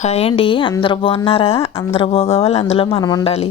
Hi అండి, అందరూ బాగున్నారా? అందరూ బాగోవాలి, అందులో మనం ఉండాలి.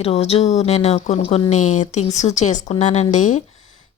ఈరోజు నేను కొన్ని థింగ్స్ చేసుకున్నానండి.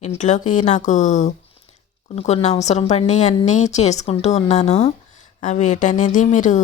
ఇంట్లోకి నాకు కొన్ని అవసరం పడి అన్నీ చేసుకుంటూ ఉన్నాను. అవి ఏంటనేది మీరు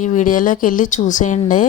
ఈ వీడియోలోకి వెళ్ళి చూసేయండి.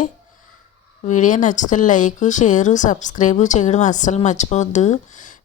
వీడియో నచ్చితే లైక్, షేరు, సబ్స్క్రైబ్ చేయడం అస్సలు మర్చిపోవద్దు.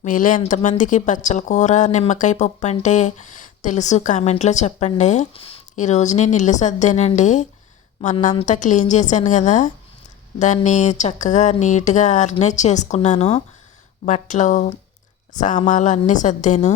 మీలో ఎంతమందికి బచ్చల కూర నిమ్మకాయ పప్పు అంటే తెలుసు కామెంట్లో చెప్పండి. ఈరోజు నేను ఇల్లు సర్దానండి. మొన్నంతా క్లీన్ చేశాను కదా, దాన్ని చక్కగా నీట్గా ఆర్గనైజ్ చేసుకున్నాను. బట్టలు, సామాన్లు అన్నీ సర్దాను.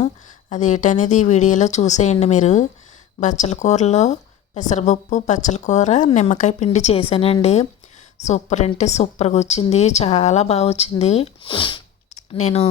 అదేంటనేది ఈ వీడియోలో చూసేయండి మీరు. బచ్చల కూరలో పెసరపప్పు, బచ్చల కూర, నిమ్మకాయ పిండి చేశానండి. సూపర్ అంటే సూపర్గా వచ్చింది, చాలా బాగా వచ్చింది. నేను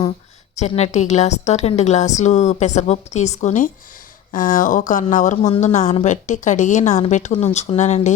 చిన్న టీ గ్లాస్తో 2 గ్లాసులు పెసరపప్పు తీసుకుని ఒక 1 అవర్ ముందు కడిగి నానబెట్టుకుని ఉంచుకున్నానండి.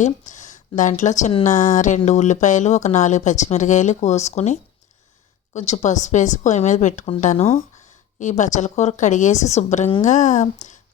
దాంట్లో చిన్న 2 ఉల్లిపాయలు, ఒక 4 పచ్చిమిరకాయలు కోసుకుని కొంచెం పసుపు వేసి పొయ్యి మీద పెట్టుకుంటాను. ఈ బచ్చల కూర కడిగేసి శుభ్రంగా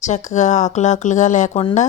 చక్కగా ఆకులుగా లేకుండా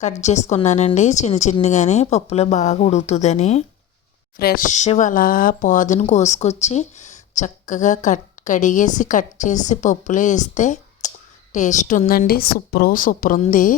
కట్ చేసుకున్నానండి, చిన్నగానే. పప్పులో బాగా ఉడుకుతుందని ఫ్రెష్ అలా పాదును కోసుకొచ్చి చక్కగా కడిగేసి కట్ చేసి పప్పులో వేస్తే టేస్ట్ ఉందండి. సూపర్ ఉంది.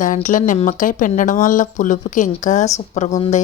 దాంట్లో నిమ్మకాయ పిండడం వల్ల పులుపుకి ఇంకా సూపర్గా ఉంది.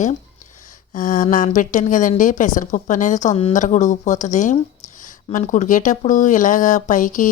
నానబెట్టాను కదండి, పెసరపప్పు అనేది తొందరగా ఉడికిపోతుంది. మనకు ఉడికేటప్పుడు ఇలాగ పైకి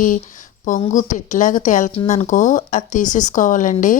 పొంగు తిట్లాగా తేలుతుంది అనుకో, అది తీసేసుకోవాలండి.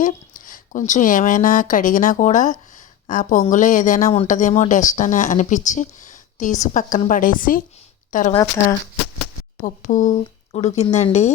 కొంచెం ఏమైనా కడిగినా కూడా ఆ పొంగులో ఏదైనా ఉంటుందేమో డస్ట్ అని అనిపించి తీసి పక్కన పడేసి, తర్వాత పప్పు ఉడికిందండి.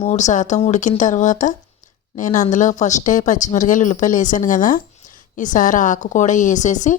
3% ఉడికిన తర్వాత నేను అందులో ఫస్టే పచ్చిమిరకాయలు, ఉల్లిపాయలు వేసాను కదా, ఈసారి ఆకు కూడా వేసేసి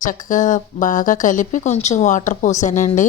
చక్కగా బాగా కలిపి కొంచెం వాటర్ పోసానండి.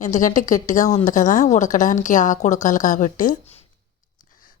ఎందుకంటే గట్టిగా ఉంది కదా, ఉడకడానికి ఆకు ఉడకాలి కాబట్టి.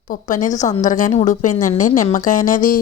పప్పు అనేది తొందరగానే ఉడికిపోయిందండి. నిమ్మకాయ అనేది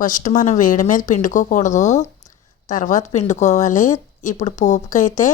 ఫస్ట్ మనం వేడి మీద పిండుకోకూడదు, తర్వాత పిండుకోవాలి. ఇప్పుడు పోపుకైతే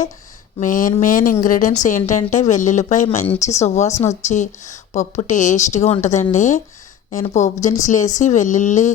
మెయిన్ ఇంగ్రీడియంట్స్ ఏంటంటే వెల్లుల్లిపాయ మంచి సువాసన వచ్చి పప్పు టేస్ట్గా ఉంటుందండి. నేను పోపు దినుసులు వేసి వెల్లుల్లి,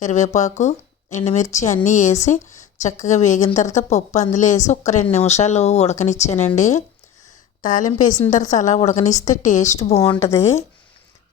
కరివేపాకు, ఎండుమిర్చి అన్నీ వేసి చక్కగా వేగిన తర్వాత పప్పు అందులో వేసి ఒక 2 నిమిషాలు ఉడకనిచ్చానండి. తాలింపు వేసిన తర్వాత అలా ఉడకనిస్తే టేస్ట్ బాగుంటుంది.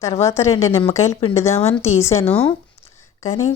తర్వాత 2 నిమ్మకాయలు పిండుదామని తీసాను, కానీ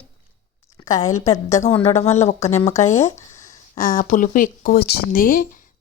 కాయలు పెద్దగా ఉండడం వల్ల ఒక్క నిమ్మకాయే పులుపు ఎక్కువ వచ్చింది.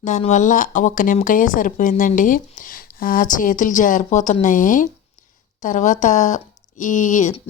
దానివల్ల ఒక్క నిమ్మకాయే సరిపోయిందండి. చేతులు జారిపోతున్నాయి. తర్వాత ఈ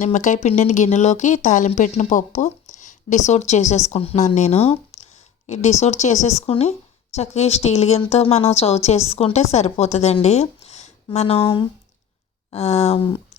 నిమ్మకాయ పిండిని గిన్నెలోకి తాలింపు పెట్టిన పప్పు డిసోట్ చేసేసుకుంటున్నాను నేను. ఈ డిసోట్ చేసేసుకుని చక్కగా స్టీల్ గిన్నెతో మనం చౌ చేసుకుంటే సరిపోతుందండి. మనం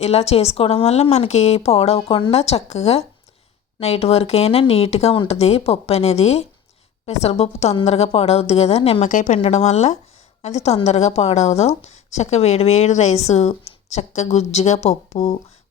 ఇలా చేసుకోవడం వల్ల మనకి పాడవకుండా చక్కగా నైట్ వరకైనా నీట్గా ఉంటుంది పప్పు అనేది. పెసరపప్పు తొందరగా పాడవద్దు కదా, నిమ్మకాయ పిండడం వల్ల అది తొందరగా పాడవదు. చక్కగా వేడి రైసు, చక్కగా గుజ్జుగా పప్పు,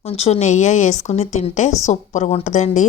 కొంచెం నెయ్యి వేసుకుని తింటే సూపర్గా ఉంటుందండి.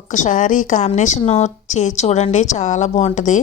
ఒక్కసారి ఈ కాంబినేషన్ చేసి చూడండి, చాలా బాగుంటుంది.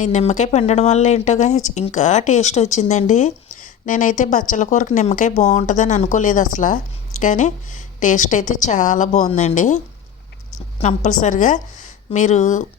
ఈ నిమ్మకాయ పిండడం వల్ల ఏంటో కానీ ఇంకా టేస్ట్ వచ్చిందండి. నేనైతే బచ్చల కూరకు నిమ్మకాయ బాగుంటుందని అనుకోలేదు అసలు, కానీ టేస్ట్ అయితే చాలా బాగుందండి. కంపల్సరిగా మీరు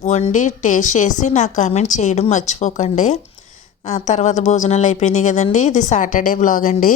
వండి టేస్ట్ చేసి నాకు కామెంట్ చేయడం మర్చిపోకండి. తర్వాత భోజనాలు అయిపోయినాయి కదండి. ఇది సాటర్డే వ్లాగ్ అండి.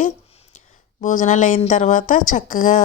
భోజనాలు అయిన తర్వాత చక్కగా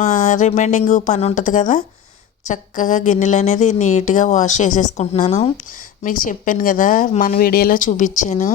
మా రిమైండింగ్ పని ఉంటుంది కదా, చక్కగా గిన్నెలు అనేది నీట్గా వాష్ చేసేసుకుంటున్నాను. మీకు చెప్పాను కదా, మన వీడియోలో చూపించాను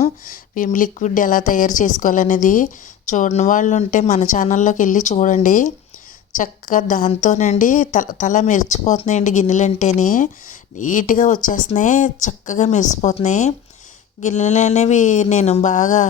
విమ్ లిక్విడ్ ఎలా తయారు చేసుకోవాలనేది. చూడని వాళ్ళు ఉంటే మన ఛానల్లోకి వెళ్ళి చూడండి. చక్కగా దాంతోనండి తల మెరిచిపోతున్నాయండి. గిన్నెలు అంటేనే నీట్గా వచ్చేస్తున్నాయి, చక్కగా మెరిసిపోతున్నాయి. గిన్నెలు అనేవి నేను బాగా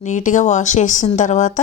నీట్గా వాష్ చేసిన తర్వాత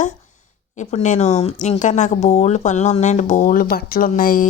ఇప్పుడు నేను ఇంకా నాకు బోల్డ్ పనులు ఉన్నాయండి. బోల్డ్ బట్టలు ఉన్నాయి,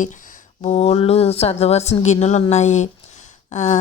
బోల్డ్ సర్దవలసిన గిన్నెలు ఉన్నాయి.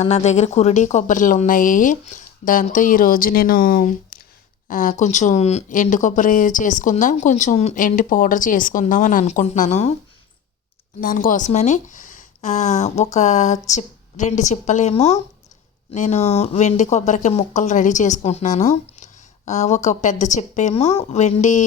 నా దగ్గర కురుడి కొబ్బరిలు ఉన్నాయి. దాంతో ఈరోజు నేను కొంచెం ఎండు కొబ్బరి చేసుకుందాం, కొంచెం ఎండు పౌడర్ చేసుకుందాం అని అనుకుంటున్నాను. దానికోసమని ఒక 2 చిప్పలేమో నేను వెండి కొబ్బరికి ముక్కలు రెడీ చేసుకుంటున్నాను. ఒక పెద్ద చిప్పేమో వెండి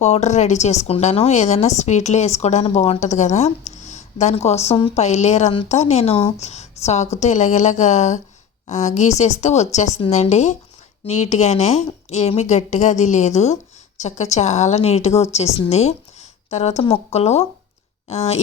పౌడర్ రెడీ చేసుకుంటాను. ఏదైనా స్వీట్లో వేసుకోవడానికి బాగుంటుంది కదా, దానికోసం పై లేయర్ అంతా నేను సాకుతో ఇలాగ గీసేస్తే వచ్చేస్తుందండి నీట్గానే. ఏమీ గట్టిగా అది లేదు, చాలా నీట్గా వచ్చేసింది. తర్వాత ముక్కలు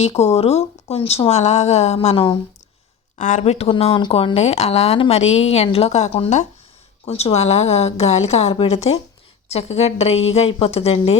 ఈ కూరు కొంచెం అలాగా మనం ఆరబెట్టుకున్నాం అనుకోండి, అలా అని మరీ ఎండలో కాకుండా కొంచెం అలాగా గాలికి ఆరబెడితే చక్కగా డ్రైగా అయిపోతుందండి.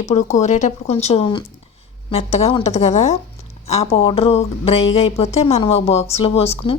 ఇప్పుడు కోరేటప్పుడు కొంచెం మెత్తగా ఉంటుంది కదా, ఆ పౌడరు డ్రైగా అయిపోతే మనం ఒక బాక్స్లో పోసుకుని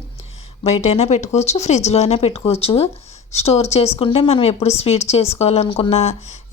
బయటైనా పెట్టుకోవచ్చు, ఫ్రిడ్జ్లో అయినా పెట్టుకోవచ్చు. స్టోర్ చేసుకుంటే మనం ఎప్పుడు స్వీట్ చేసుకోవాలనుకున్నా,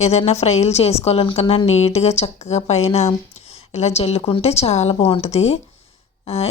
ఏదైనా ఫ్రైలు చేసుకోవాలనుకున్నా నీట్గా చక్కగా పైన ఇలా జల్లుకుంటే చాలా బాగుంటుంది.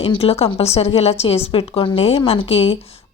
ఇంట్లో కంపల్సరీగా ఇలా చేసి పెట్టుకోండి, మనకి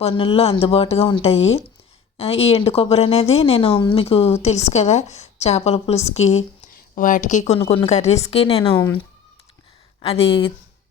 పన్నుల్లో అందుబాటుగా ఉంటాయి. ఈ ఎండు కొబ్బరి అనేది నేను మీకు తెలుసు కదా, చేపల పులుసుకి వాటికి కొన్ని కర్రీస్కి నేను అది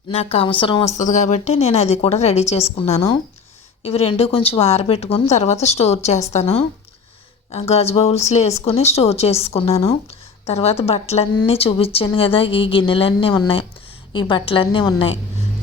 నాకు అవసరం వస్తుంది కాబట్టి నేను అది కూడా రెడీ చేసుకున్నాను. ఇవి రెండు కొంచెం ఆరబెట్టుకుని తర్వాత స్టోర్ చేస్తాను. గాజు బౌల్స్లో వేసుకొని స్టోర్ చేసుకున్నాను. తర్వాత బట్టలన్నీ చూపించాను కదా, ఈ గిన్నెలన్నీ ఉన్నాయి, ఈ బట్టలన్నీ ఉన్నాయి.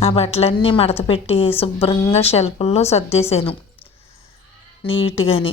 ఆ బట్టలన్నీ మడత పెట్టి శుభ్రంగా షెల్ఫ్ల్లో సర్దేశాను నీట్గాని.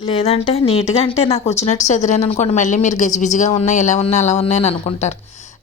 లేదంటే నీట్గా అంటే నాకు వచ్చినట్టు చదివాను అనుకోండి, మళ్ళీ మీరు గజిబిజిగా ఉన్నాయి, ఇలా ఉన్నాయి, అలా ఉన్నాయని అనుకుంటారు.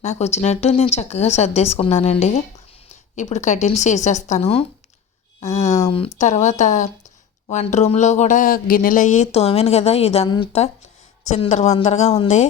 నాకు వచ్చినట్టు నేను చక్కగా సర్దేసుకున్నానండి. ఇప్పుడు కర్టెన్స్ వేసేస్తాను. తర్వాత వంట రూమ్లో కూడా గిన్నెలు అయ్యి తోమాను కదా, ఇదంతా చిందరవందరగా ఉంది,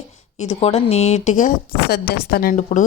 ఇది కూడా నీట్గా సర్దేస్తానండి. ఇప్పుడు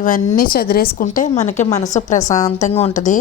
ఇవన్నీ చదిరేసుకుంటే మనకి మనసు ప్రశాంతంగా ఉంటుంది.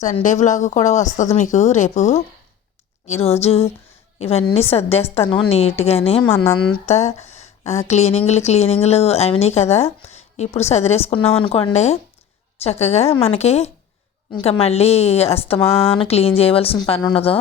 సండే వ్లాగ్ కూడా వస్తుంది మీకు రేపు. ఈరోజు ఇవన్నీ సర్దేస్తాను నీట్గానే. మనంతా క్లీనింగ్లు అయినాయి కదా, ఇప్పుడు సదిరేసుకున్నాం అనుకోండి చక్కగా మనకి ఇంకా మళ్ళీ అస్తమాను క్లీన్ చేయవలసిన పని ఉండదు.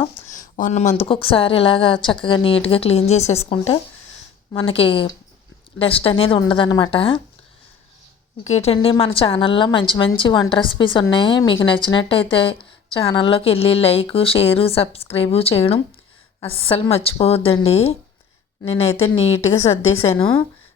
1 మంత్కి ఒకసారి ఇలాగా చక్కగా నీట్గా క్లీన్ చేసేసుకుంటే మనకి డస్ట్ అనేది ఉండదన్నమాట. ఇంకేంటండి, మన ఛానల్లో మంచి వంట రెసిపీస్ ఉన్నాయి. మీకు నచ్చినట్టయితే ఛానల్లోకి వెళ్ళి లైక్, షేరు, సబ్స్క్రైబు చేయడం అస్సలు మర్చిపోవద్దండి. నేనైతే నీట్గా సర్దేశాను.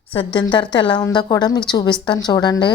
సర్దిన తర్వాత ఎలా ఉందో కూడా మీకు చూపిస్తాను చూడండి.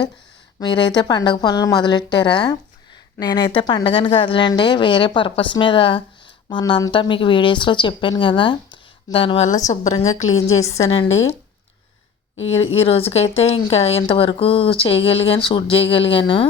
మీరైతే పండగ పనులు మొదలెట్టారా? నేనైతే పండగని కాదులేండి, వేరే పర్పస్ మీద మొన్నంతా మీకు వీడియోస్లో చెప్పాను కదా, దానివల్ల శుభ్రంగా క్లీన్ చేస్తానండి. ఈ రోజుకైతే ఇంకా ఇంతవరకు చేయగలిగాను, షూట్ చేయగలిగాను.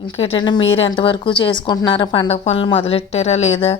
ఇంకేంటంటే మీరు ఎంతవరకు చేసుకుంటున్నారో, పండగ పనులు మొదలెట్టారా లేదా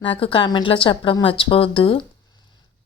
నాకు కామెంట్లో చెప్పడం మర్చిపోవద్దు.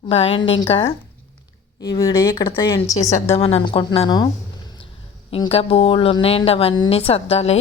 బాయ్ అండి. ఇంకా ఈ వీడియో ఇక్కడితో ఎండ్ చేసేద్దామని అనుకుంటున్నాను. ఇంకా బోళ్ళు ఉన్నాయండి, అవన్నీ సర్దాలి.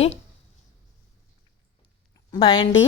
బాయ్ అండి.